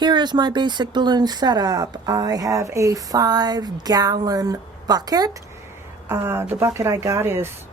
Here is my basic balloon setup. I have a 5-gallon bucket. The bucket I got is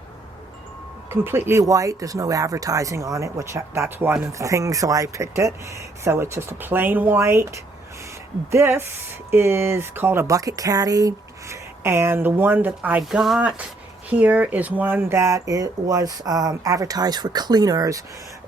completely white. There's no advertising on it, which that's one of the things why I picked it. So it's just a plain white. This is called a bucket caddy, and the one that I got here is one that it was advertised for cleaners.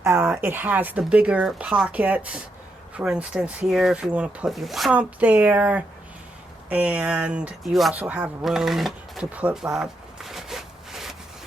It has the bigger pockets. For instance, here, if you want to put your pump there, and you also have room to put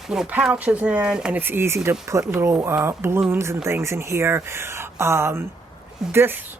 little pouches in, and it's easy to put little balloons and things in here. This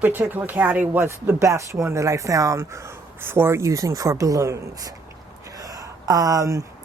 particular caddy was the best one that I found for using for balloons.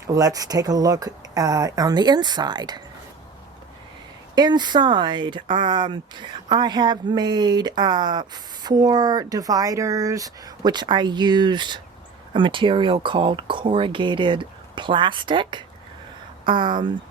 Let's take a look on the inside. Inside, I have made 4 dividers, which I used a material called corrugated plastic. You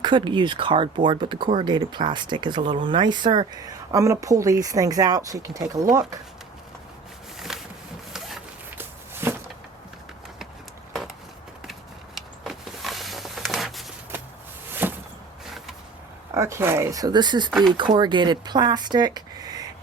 could use cardboard, but the corrugated plastic is a little nicer. I'm going to pull these things out so you can take a look. Okay, so this is the corrugated plastic,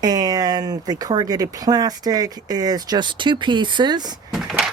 and the corrugated plastic is just 2 pieces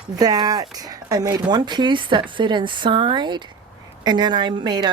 that I made. 1 piece that fit inside, and then I made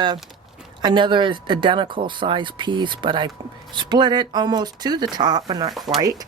another identical size piece, but I split it almost to the top, but not quite,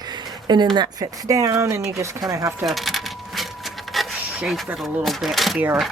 and then that fits down, and you just kind of have to shape it a little bit here.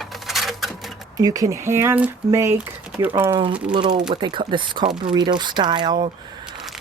You can hand make your own little, what they call, this is called burrito style.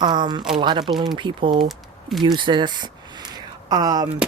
A lot of balloon people use this. I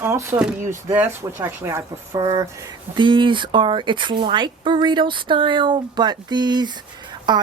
also use this, which actually I prefer. These are, it's like burrito style, but these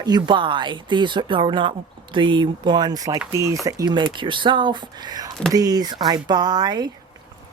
you buy. These are not the ones like these that you make yourself. These I buy,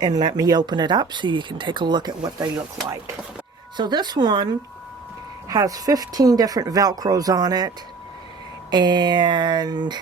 and let me open it up so you can take a look at what they look like. So this one has 15 different Velcros on it, and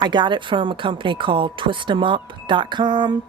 I got it from a company called twistemup.com.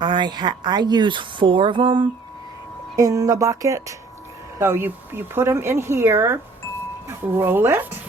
I use 4 of them in the bucket. So you put them in here, roll it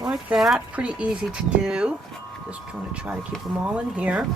like that. Pretty easy to do. Just trying to keep them all in here.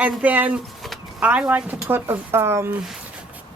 And then I like to put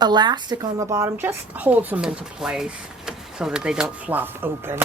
elastic on the bottom, just holds them into place so that they don't flop open.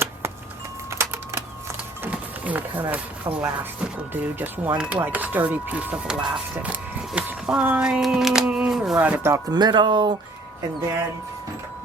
Any kind of elastic will do. Just one like sturdy piece of elastic is fine, right about the middle. And then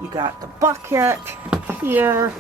you got the bucket here.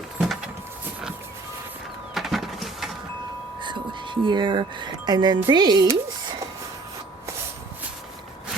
So here, and then these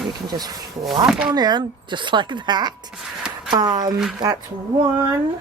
you can just flop on in, just like that. That's one.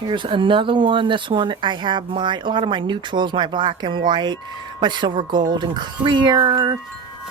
Here's another one. This one I have a lot of my neutrals, my black and white, my silver, gold, and clear.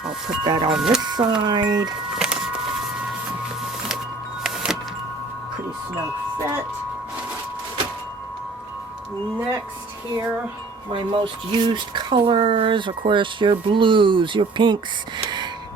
I'll put that on this side. Pretty snug fit. Next here, my most used colors, of course, your blues, your pinks,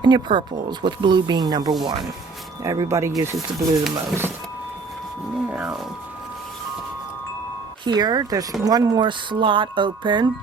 and your purples, with blue being number 1. Everybody uses the blue the most. Now, here, there's one more slot open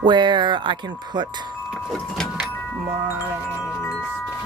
where I can put my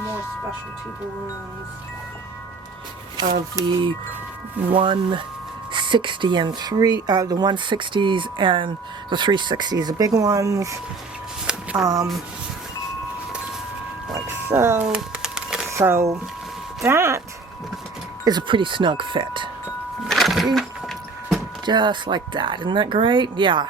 more specialty balloons of the 160 and the 160s and the 360s, the big ones. Like so. So that is a pretty snug fit. See? Just like that. Isn't that great? Yeah.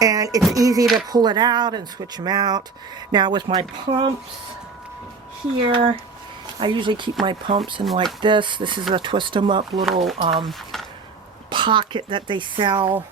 And it's easy to pull it out and switch them out. Now with my pumps here, I usually keep my pumps in like this. This is a twist 'em up little pocket that they sell.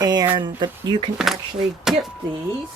And you can actually get these.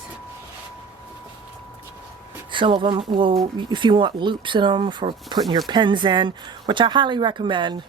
Some of them will, if you want loops in them for putting your pens in, which I highly recommend,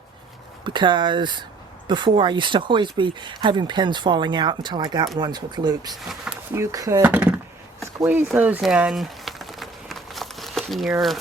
because before I used to always be having pins falling out until I got ones with loops. You could squeeze those in here, like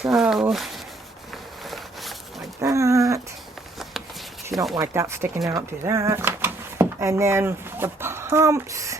so, like that. If you don't like that sticking out, do that. And then the pumps,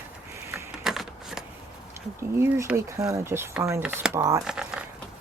you usually kind of just find a spot,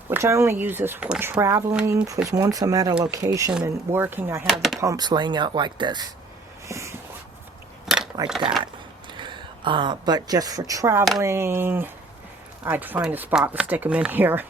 which I only use this for traveling, because once I'm at a location and working, I have the pumps laying out like this, like that. But just for traveling, I'd find a spot to stick them in here.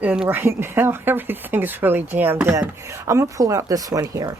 And right now, everything is really jammed in. I'm going to pull out this one here.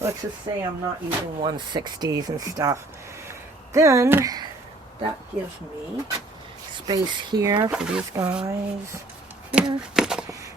Let's just say I'm not using 160s and stuff. Then, that gives me space here for these guys. Here,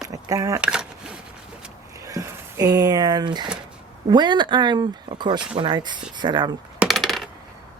like that. And when I'm, of course, when I said I'm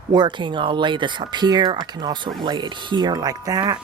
working, I'll lay this up here. I can also lay it here like that.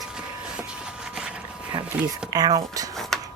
Have these out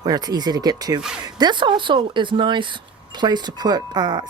where it's easy to get to. This also is nice place to put,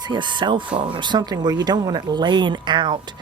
say, a cell phone or something where you don't want it laying out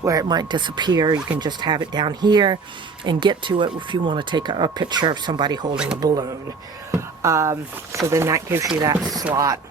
where it might disappear. You can just have it down here and get to it if you want to take a picture of somebody holding a balloon. So then that gives you that slot.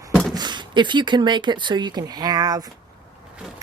If you can make it so you can have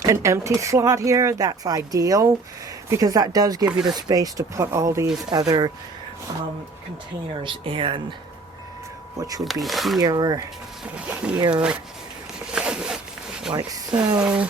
an empty slot here, that's ideal, because that does give you the space to put all these other containers in, which would be here, here, like so.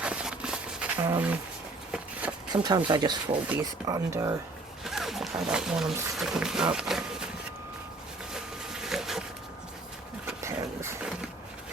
Sometimes I just fold these under if I don't want them sticking up. Depends.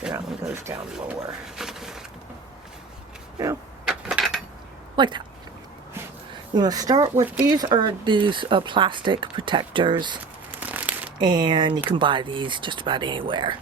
That one goes down lower. Yeah, like that. You want to start with these plastic protectors, and you can buy these just about anywhere.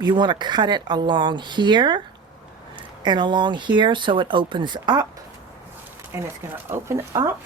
You want to cut it along here and along here so it opens up, and it's going to open up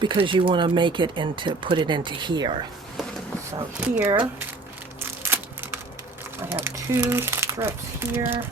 because you want to make it into, put it into here. So here I have 2 strips here.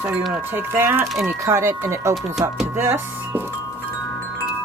So you want to take that and you cut it, and it opens up to this.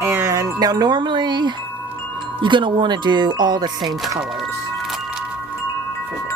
And now normally you're going to want to do all the same colors for this.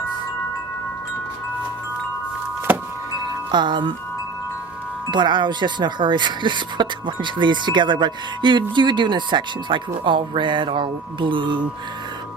But I was just in a hurry, so I just put a bunch of these together. But you would do it in sections, like all red or blue,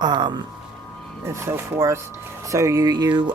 and so forth. So you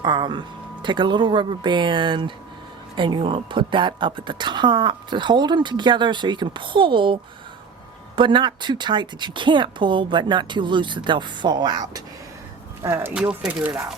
take a little rubber band, and you want to put that up at the top to hold them together so you can pull, but not too tight that you can't pull, but not too loose that they'll fall out. You'll figure it out.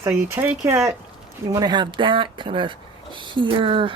So you take it, you want to have that kind of here,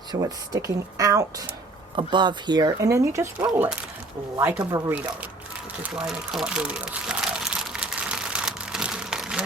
so it's sticking out above here, and then you just roll it like a burrito, which is why they call it burrito style.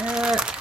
That.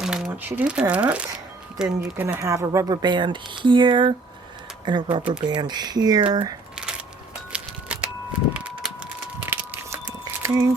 And then once you do that, then you're going to have a rubber band here and a rubber band here. Okay,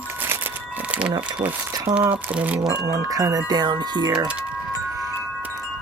that's one up towards the top, and then you want one kind of down here.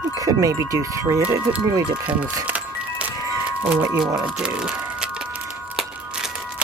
You could maybe do 3. It really depends on what you want to do.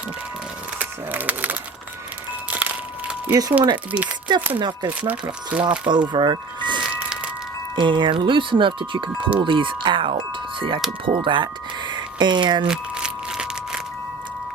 Okay, so you just want it to be stiff enough that it's not going to flop over, and loose enough that you can pull these out. See, I can pull that. And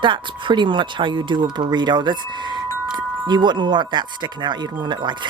that's pretty much how you do a burrito. You wouldn't want that sticking out. You'd want it like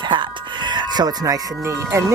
that. So it's nice and neat. And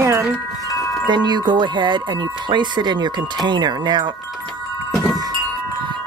then you go ahead and you place it in your container. Now,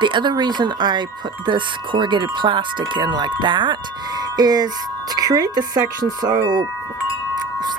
the other reason I put this corrugated plastic in like that is to create the section so,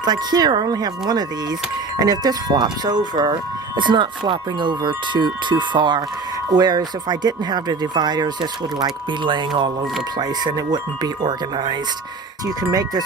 like here, I only have one of these, and if this flops over, it's not flopping over too far. Whereas if I didn't have the dividers, this would like be laying all over the place and it wouldn't be organized. You can make this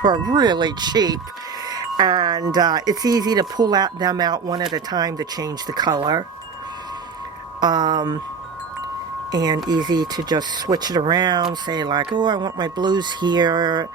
for really cheap, and it's easy to pull them out one at a time to change the color. and easy to just switch it around. Say like, oh, I want my blues here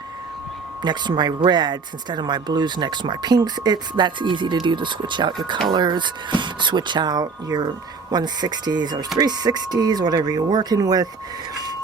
next to my reds instead of my blues next to my pinks. That's easy to do, to switch out your colors, switch out your 160s or 360s, whatever you're working with.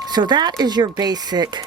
So that is your basic,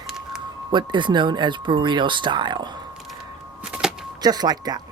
what is known as burrito style. Just like that.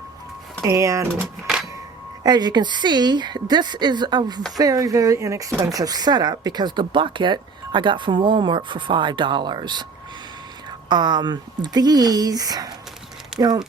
And as you can see, this is a very, very inexpensive setup because the bucket I got from Walmart for $5. These, you know,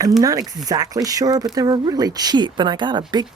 I'm not exactly sure, but they were really cheap, and I got a big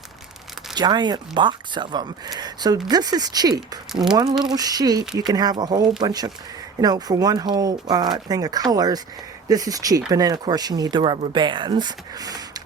giant box of them. So this is cheap. One little sheet, you can have a whole bunch of, you know, for one whole thing of colors. This is cheap. And then of course you need the rubber bands.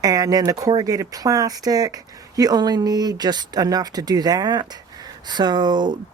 And then the corrugated plastic, you only need just enough to do that. So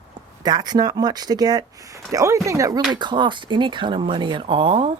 that's not much to get. The only thing that really cost any kind of money at all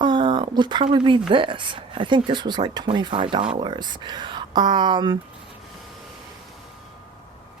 would probably be this. I think this was like $25.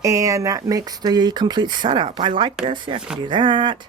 And that makes the complete setup. I like this. Yeah, I can do that.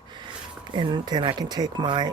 And then I can take my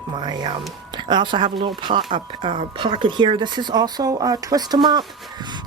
I also have a little pocket here. This is also a Twist 'em Up.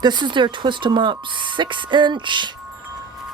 This is their Twist 'em Up 6-inch.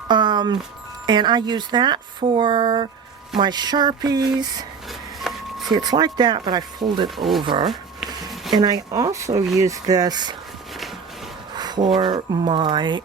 And I use that for my Sharpies. See, it's like that, but I fold it over. And I also use this for my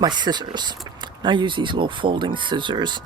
my scissors. I use these little folding scissors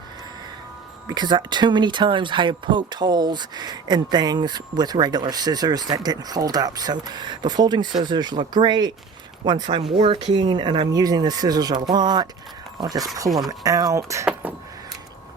because too many times I have poked holes in things with regular scissors that didn't fold up. So the folding scissors look great. Once I'm working and I'm using the scissors a lot, I'll just pull them out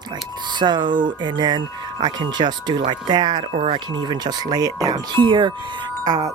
like so, and then I can just do like that, or I can even just lay it down here,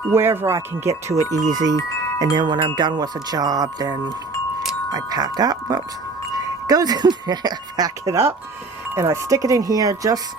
wherever I can get to it easy. And then when I'm done with a job, then I pack up. Whoops. It goes in there. I pack it up, and I stick it in here just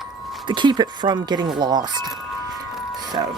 to keep it from getting lost. So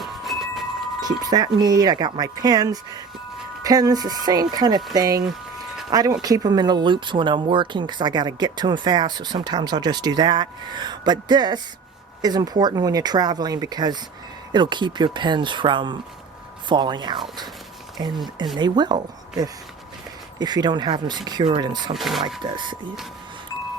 keeps that neat. I got my pens. Pens, the same kind of thing. I don't keep them in the loops when I'm working because I got to get to them fast, so sometimes I'll just do that. But this is important when you're traveling because it'll keep your pens from falling out. And they will if you don't have them secured in something like this.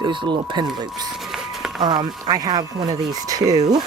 Those little pen loops. I have one of these too.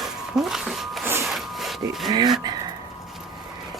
Do that.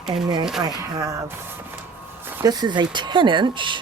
And then I have, this is a 10-inch.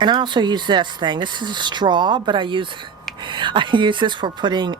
And I also use this thing. This is a straw, but I use this for putting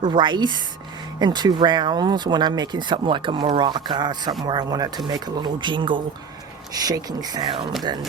rice into rounds when I'm making something like a maraca, something where I want it to make a little jingle shaking sound. And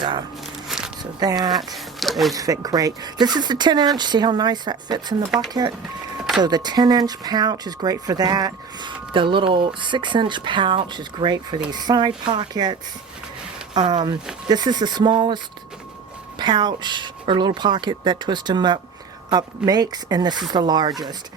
so those fit great. This is the 10-inch. See how nice that fits in the bucket? So the 10-inch pouch is great for that. The little 6-inch pouch is great for these side pockets. This is the smallest pouch or little pocket that Twist 'em Up makes, and this is the largest.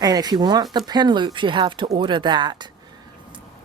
And if you want the pen loops, you have to order that.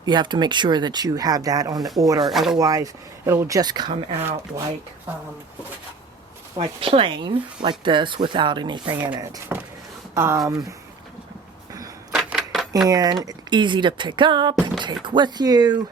You have to make sure that you have that on the order, otherwise it'll just come out like plain, like this, without anything in it. And easy to pick up and take with you.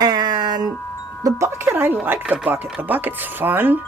And the bucket, I like the bucket. The bucket's fun.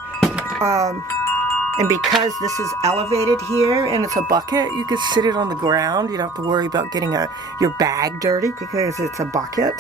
And because this is elevated here and it's a bucket, you can sit it on the ground. You don't have to worry about getting your bag dirty because it's a bucket.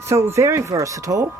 So very versatile.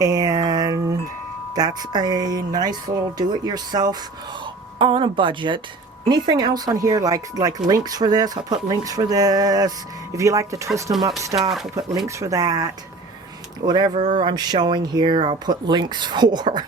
And that's a nice little do-it-yourself on a budget. Anything else on here, like links for this, I'll put links for this. If you like the Twist 'em Up stuff, I'll put links for that. Whatever I'm showing here, I'll put links for.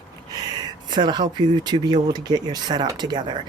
So to help you to be able to get your setup together.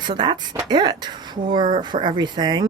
So that's it for everything.